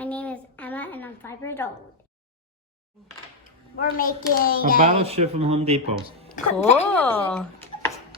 My name is Emma and I'm 5 years old. We're making a battleship from Home Depot. Cool.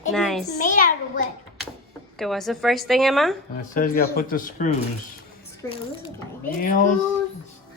and Nice. It's made out of wood. Okay, what's the first thing, Emma? And it says you gotta put the screws. Screws, okay. Nails.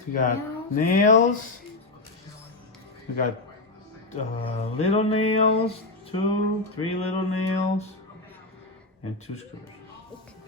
You got nails. You got little nails, 2, 3 little nails, and 2 screws.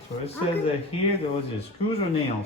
So it says that here goes the screws or nails.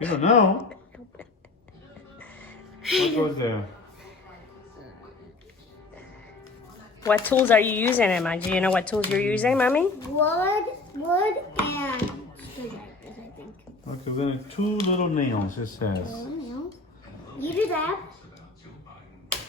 You don't know. What goes there? What tools are you using, Emma? Do you know what tools you're using, Mommy? Wood, and screwdrivers, I think. Okay, we're gonna 2 little nails, it says. You do that.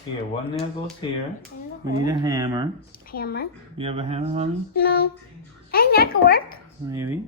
Here, 1 nail goes here. We need a hammer. Hammer. You have a hammer, Mommy? No. I think that could work. Maybe.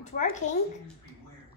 It's working.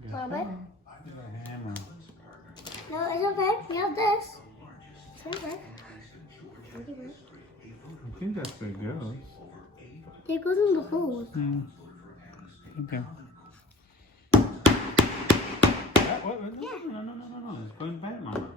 A little bit. A hammer. No, it's okay. We have this. It's okay. I think that's where it goes. It goes in the holes. Okay. What? No. It's going back, Mama.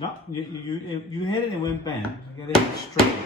No, you hit it and it went bang. You gotta hit it straight.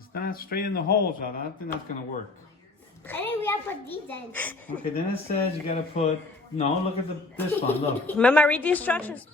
It's not straight in the hole, child. I don't think that's gonna work. I think we have to put these in. Okay, then it says you gotta put. No, look at this one. Look. Mama, read the instructions.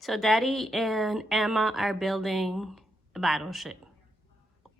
So Daddy and Emma are building a battleship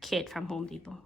kit from Home Depot.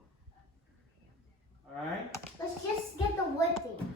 All right. Let's just get the wood thing.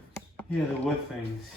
Yeah, the wood things.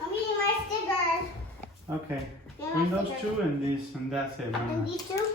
I'm getting my stickers. Okay. Yeah, Bring my those stickers. 2 and this, and that's it, And Mama. these two?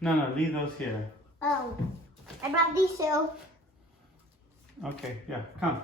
No, leave those here. Oh. I brought these two. Okay, yeah, come.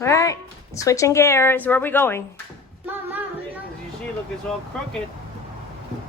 All right, switching gears. Where are we going? Mom, no, You see, look, it's all crooked.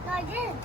I did.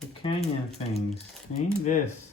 The canyon things. See this?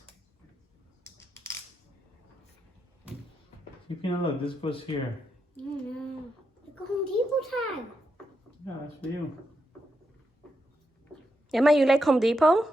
See, Pina, look, this goes here. Oh no. Look at Home Depot tag. Yeah, that's for you. Emma, you like Home Depot?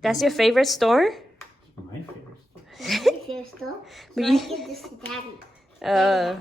That's your favorite store? It's my favorite. Here's still. So But I you- give this to Daddy. And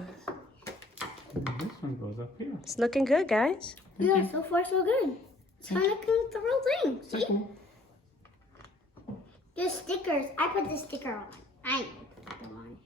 this one goes up here. It's looking good, guys. Yeah, so far so good. It's kind of like the real thing. See? There's stickers. I put the sticker on. I put the one.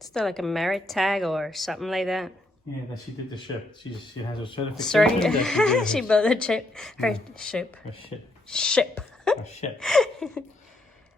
Still like a merit tag or something like that. Yeah, that she did the ship. She has a certification. Sorry, that she did she her- built a ship. Her ship. her ship. Ship. A ship.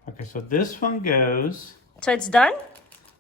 Okay, so this one goes. So it's done?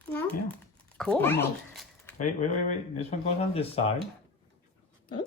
No? Yeah. Cool. Almost. Wait. This one goes on this side. And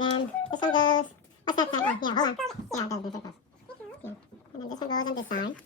then this one goes. What's that side? Oh, yeah, hold on. Yeah, it does. This one goes. Yeah. And then this one goes on this side.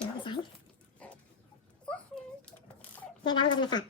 Yeah, this side. Yeah, that one goes in the front.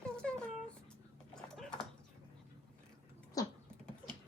Yeah.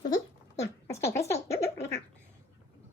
Mm-hmm. Yeah, go straight. Put it straight.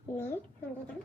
Nope, on the top.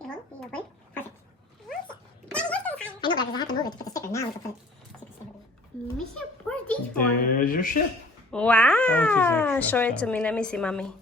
And then, one goes down. Yeah, nope. Okay, hold it. You're right. Perfect. I know that because I have to move it to put the sticker. Now we can put stickers over there. Mission, where's these for? There's your ship. Wow. extra Show it to stuff. me. Let me see, Mommy.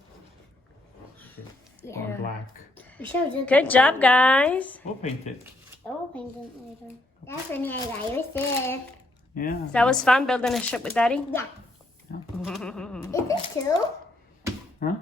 On black. We showed you. Good job, guys. We'll paint it. Oh, paint it later. That's for me. I got your sis. Yeah. That was fun building a ship with Daddy. Yeah. Is this two? Huh?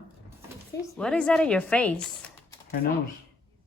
What is that in your face? Her nose.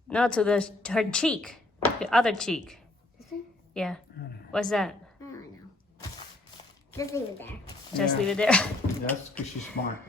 No, to her cheek. The other cheek. Yeah. What's that? I don't know. Just leave it there. Just Yeah. leave it there. That's because she's smart.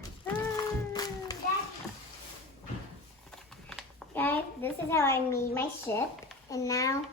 Guys, this is how I made my ship. And now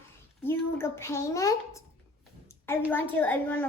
you go paint it. If you want to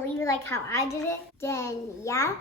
leave it like how I did it, then yeah.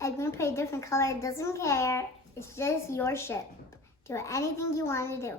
If you want to put a different color, it doesn't care. It's just your ship. Do anything you want to do.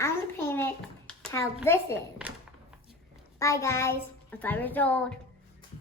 I'm going to paint it how this is. Bye, guys. I'm 5 years old.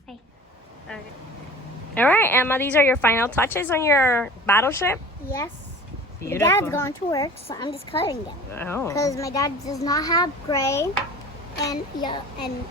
Bye. All right, Emma, these are your final touches on your battleship? Yes. My Beautiful. dad's going to work, so I'm just coloring it. Oh. Because my dad does not have gray and yellow and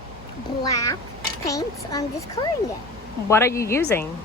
black paint, so I'm just coloring it. What are you using?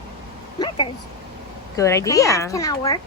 Markers. Good idea. Crayons cannot work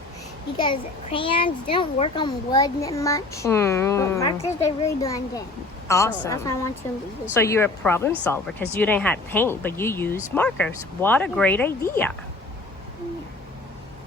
because crayons don't work on wood that much. But markers, they really blend in. Awesome. So that's why I want to use. So you're a problem solver because you didn't have paint, but you used markers. What a great idea.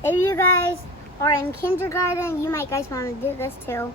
If you guys are in kindergarten, you might guys want to do this too.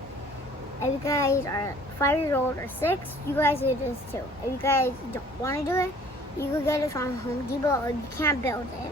If you guys are 5 years old or 6, you guys do this too. If you guys don't want to do it, you can get it from Home Depot, or you can't build it.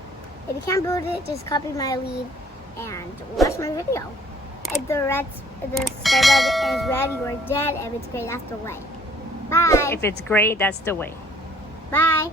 If you can't build it, just copy my lead and watch my video. If the subscribe button is red, you are dead. If it's gray, that's the way. Bye. If it's great, that's the way. Bye.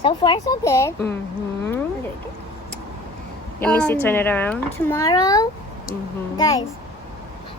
So far, so good. Mm-hmm. Very good. Let me see, turn it around. Tomorrow, Mm-hmm. guys,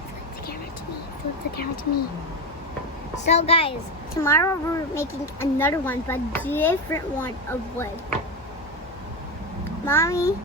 flip the camera to me. Flip the camera to me. So, guys, tomorrow we're making another one, but different one of wood. Mommy.